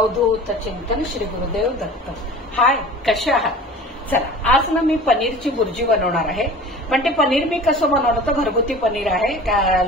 अवधूत चिंतन श्री गुरुदेव दत्त। हाय, कसे आहात? चला, आज ना मी पनीरची बुर्जी बनवणार आहे। पण ते पनीर मी कसं बनवलं होतं, घरगुती पनीर आहे,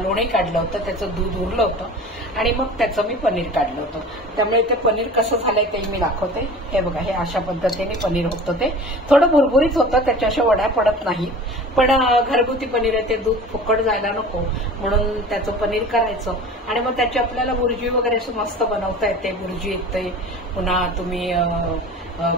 लोणी काढलं होतं, त्याचं दूध उरलं होतं आणि मग त्याचं मी पनीर काढलं होतं। त्यामुळे ते पनीर कसं झालंय ते मी दाखवते। हे बघा, हे अशा पद्धतीने पनीर होतं। ते थोडं भुरभुरीत होतं, त्याच्या अशा वड्या पडत नाहीत, पण घरगुती पनीर आहे, ते दूध फुकट जायला नको म्हणून त्याचं पनीर करायचं आणि मग त्याची आपल्याला बुर्जी वगैरे असं मस्त बनवता येते। बुर्जी येते, पुन्हा तुम्ही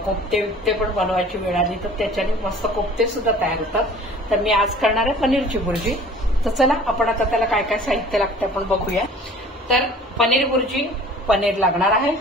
कोफ्ते पण बनवायची वेळ आली तर त्याच्याने मस्त कोफ्ते सुद्धा तयार होतात। तर मी आज करणार आहे पनीरची बुर्जी। तर चला, आपण आता त्याला काय काय साहित्य लागतं आपण बघूया। तर पनीर बुर्जी, पनीर लागणार आहे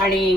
आणि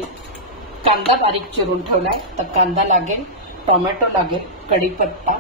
कांदा बारीक चिरून ठेवलाय, तर कांदा लागेल, टोमॅटो लागेल, कढीपत्ता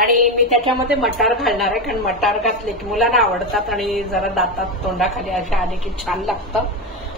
आणि मी त्याच्यामध्ये मटार घालणार आहे, कारण मटार घातले की मुलांना आवडतात आणि जरा दातात तोंडाखाली अशा आले की छान लागतं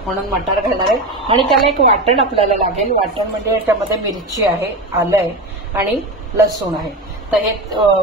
म्हणून मटार घालणार आहे। आणि त्याला एक वाटण आपल्याला लागेल। वाटण म्हणजे याच्यामध्ये मिरची आहे, आलं आहे आणि लसूण आहे। तर हे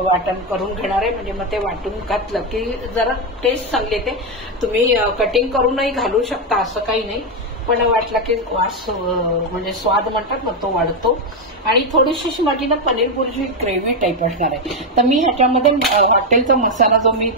वाटण करून घेणार आहे, म्हणजे मग ते वाटून घातलं की जरा टेस्ट चांगली येते। तुम्ही कटिंग करूनही घालू शकता, असं काही नाही, पण वाटलं की वास म्हणजे स्वाद म्हणतात ना, तो वाढतो। आणि थोडीशी माझी ना पनीर बुर्जी ग्रेव्ही टाईप असणार आहे। तर मी ह्याच्यामध्ये हॉटेलचा मसाला जो मी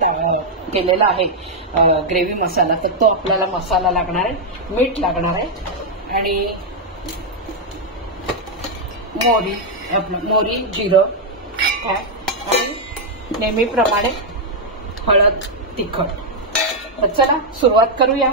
केलेला आहे, ग्रेव्ही मसाला, तर तो आपल्याला मसाला लागणार आहे, मीठ लागणार आहे आणि मोहरी जिरं आणि नेहमीप्रमाणे हळद, तिखट। तर चला सुरुवात करूया।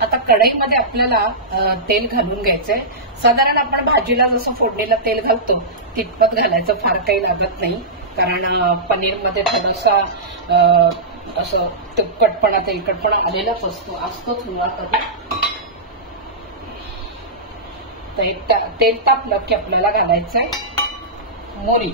आता कढईमध्ये आपल्याला तेल घालून घ्यायचंय। साधारण आपण भाजीला जसं फोडणीला तेल घालतो तितपत घालायचं, फार काही लागत नाही, कारण पनीरमध्ये थोडासा असं तिखटपणा तेलकटपणा आलेलाच असतोच मुळात कधी। तर तेल तापलं की आपल्याला घालायचंय मोहरी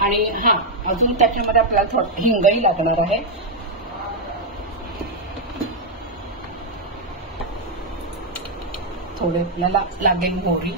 आणि अजून त्याच्यामध्ये आपल्याला थोडं हिंगही लागणार आहे। थोडे आपल्याला लागेल मोहरी,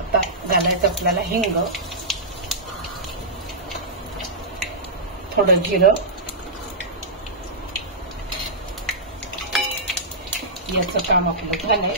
आता घालायचं आपल्याला हिंग, थोडं जिरं, याचं काम आपलं झालंय।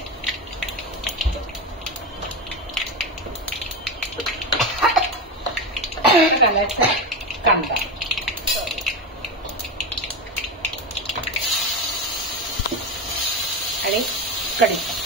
घालायचा कांदा आणि कढीपत्ता।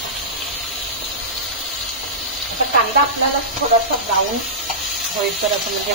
आता कांदा आपल्याला थोडासा ब्राऊन होईपर्यंत, असं म्हणजे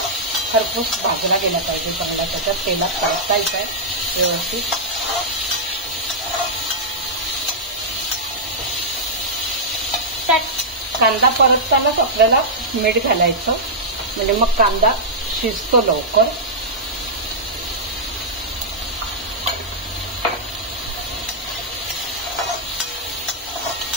खरपूस भाजला गेला पाहिजे चांगला, त्याच्यात तेलात परतायचा आहे व्यवस्थित। कांदा परततानाच आपल्याला मीठ घालायचं, म्हणजे मग कांदा शिजतो लवकर।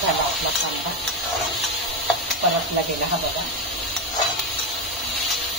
झाला आपला कांदा परतला गेला, हा बघा।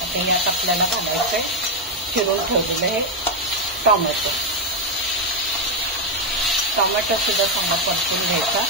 आता यात आपल्याला घालायचंय चिरून ठेवलेलं हे टोमॅटो सुद्धा चांगला परतून घ्यायचा।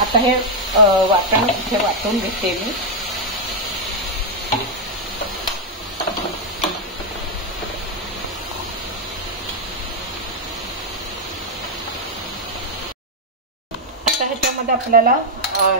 आता हे वाटण इथे वाटून घेते मी। आता ह्याच्यामध्ये आपल्याला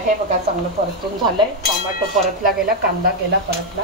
हे बघा चांगलं परतून झालंय, टोमॅटो परतला गेला, कांदा गेला परतला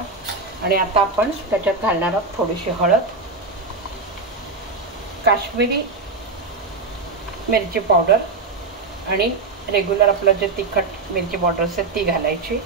आणि आता आपण त्याच्यात घालणार आहोत थोडीशी हळद, काश्मीरी मिरची पावडर आणि रेग्युलर आपलं जे तिखट मिरची पावडर असते ती घालायची।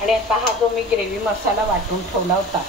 आणि आता हा जो मी ग्रेव्ही मसाला वाटून ठेवला होता,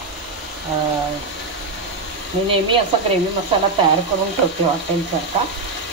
मी नेहमी असा ग्रेव्ही मसाला तयार करून ठेवते हॉटेलसारखा,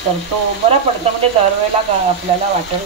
तर तो बरा पडतो, म्हणजे दरवेळेला आपल्याला वाटण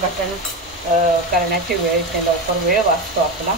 करण्याची वेळ येते, लवकर वेळ वाचतो आपला.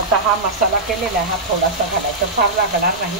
आता हा मसाला केलेला आहे, हा थोडासा घालायचा, फार लागणार नाही,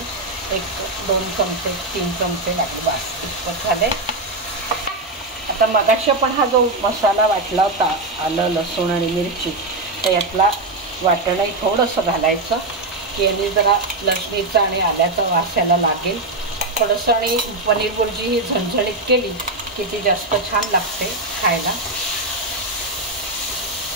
1-2 चमचे 3 चमचे लागले, बस इतकं झाले. आता मगाशी आपण हा जो मसाला वाटला होता, आलं लसूण आणि मिरची, तर यातला वाटणही थोडंसं घालायचं की यांनी जरा लसणीचा आणि आल्याचा वास याला लागेल थोडंसं. आणि पनीर बुर्जी ही झणझणीत केली की ती जास्त छान लागते खायला.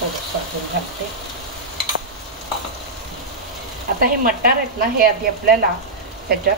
थोडंसं अजून घालते. आता हे मटार आहेत ना, हे आधी आपल्याला त्याच्यात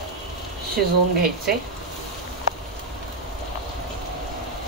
शिजवून घ्यायचे.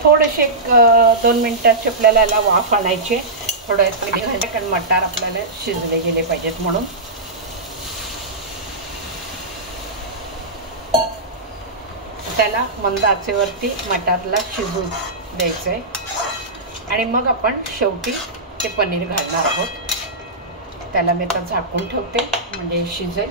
थोडेसे 1-2 मिनिटाचे आपल्याला याला वाफ आणायचे, थोडं मीठ घालायचं, कारण मटार आपल्याला शिजले गेले पाहिजेत म्हणून. त्याला मंद आचेवरती मटारला शिजू द्यायचं आहे आणि मग आपण शेवटी ते पनीर घालणार आहोत. त्याला मी आता झाकून ठेवते म्हणजे शिजेल.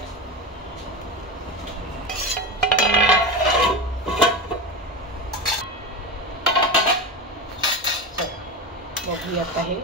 बघूया आता हे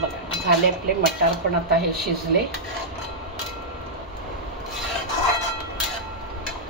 बघा झाले आपले मटार पण आता हे शिजले.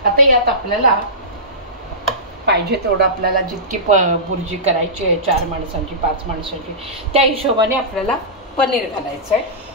आता यात आपल्याला पाहिजे तेवढं आपल्याला जितकी बुर्जी करायची आहे 4 माणसांची 5 माणसांची त्या हिशोबाने आपल्याला पनीर घालायचं आहे.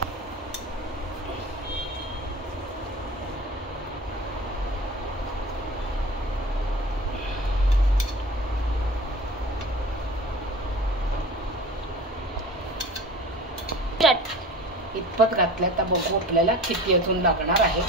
इतपत घातलं. आता बघू आपल्याला किती अजून लागणार आहे.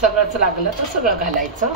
सगळंच लागलं तर सगळं घालायचं.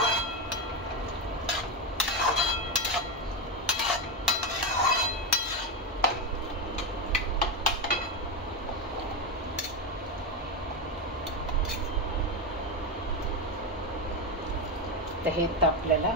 तर हे तर आपल्याला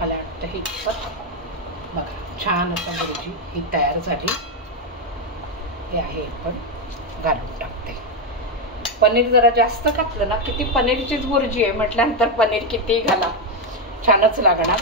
मला वाटतं हे इतपत बघा छान असं बुर्जी ही तयार झाली. हे आहे पण घालून टाकते. पनीर जरा जास्त घातलं ना किती पनीरचीच बुर्जी आहे म्हटल्यानंतर पनीर किती घाला छानच लागणार.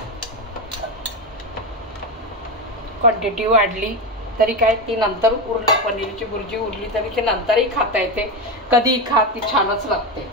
क्वांटिटी वाढली तरी काय ती नंतर उरलं, पनीरची बुर्जी उरली तरी ती नंतरही खाता येते, कधीही खा ती छानच लागते.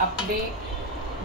आपली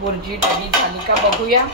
बुर्जी रेडी झाली का बघूया.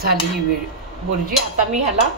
झाली ही वेळ बुर्जी. आता मी ह्याला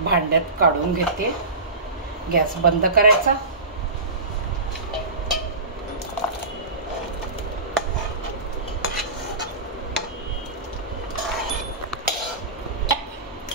भांड्यात काढून घेते. गॅस बंद करायचा.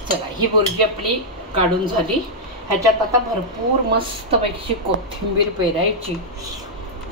चला ही बुर्जी आपली काढून झाली. ह्याच्यात आता भरपूर मस्तपैकी कोथिंबीर पेरायची.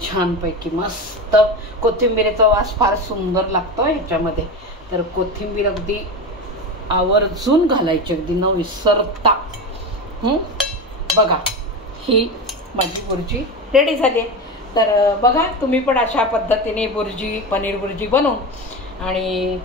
छानपैकी मस्त कोथिंबीरेचा वास फार सुंदर लागतो ह्याच्यामध्ये. तर कोथिंबीर अगदी आवर्जून घालायची, अगदी न विसरता. बघा ही माझी बुर्जी रेडी झाली. तर बघा तुम्ही पण अशा पद्धतीने बुर्जी पनीर बुर्जी बनवून. आणि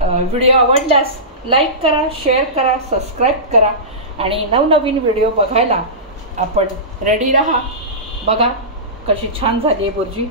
व्हिडिओ आवडल्यास लाईक करा, शेअर करा, सबस्क्राईब करा आणि नवनवीन व्हिडिओ बघायला आपण रेडी राहा. बघा कशी छान झाली आहे बुर्जी.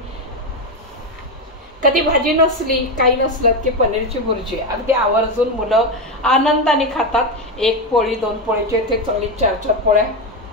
कधी भाजी नसली काही नसलं की पनीरची बुर्जी अगदी आवर्जून मुलं आनंदाने खातात. 1 पोळी 2 पोळीचे ते चांगली 4-4 पोळ्या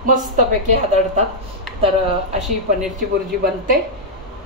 मस्तपैकी हादडतात. तर अशी पनीरची बुर्जी बनते.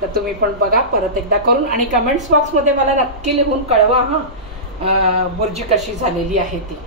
तर तुम्ही पण बघा परत एकदा करून आणि कमेंट्स बॉक्समध्ये मला नक्की लिहून कळवा बुर्जी कशी झालेली आहे ती.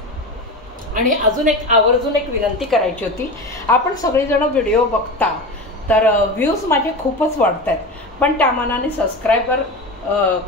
आणि अजून आवर्जून एक विनंती करायची होती. आपण सगळेजण व्हिडिओ बघता तर व्ह्यूज माझे खूपच वाढत आहेत, पण त्या मानाने सबस्क्रायबर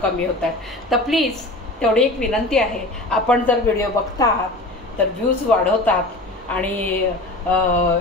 कमी होत आहेत. तर प्लीज तेवढी एक विनंती आहे, आपण जर व्हिडिओ बघता आहात तर व्ह्यूज वाढवतात आणि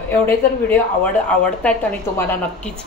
एवढे जर व्हिडिओ आवडत आहेत आणि तुम्हाला नक्कीच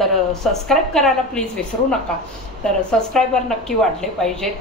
तर सबस्क्राईब करायला प्लीज विसरू नका. तर सबस्क्रायबर नक्की वाढले पाहिजेत.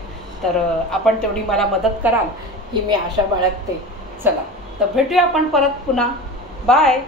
तर आपण तेवढी मला मदत कराल ही मी आशा बाळगते. चला तर भेटूया आपण परत पुन्हा. बाय.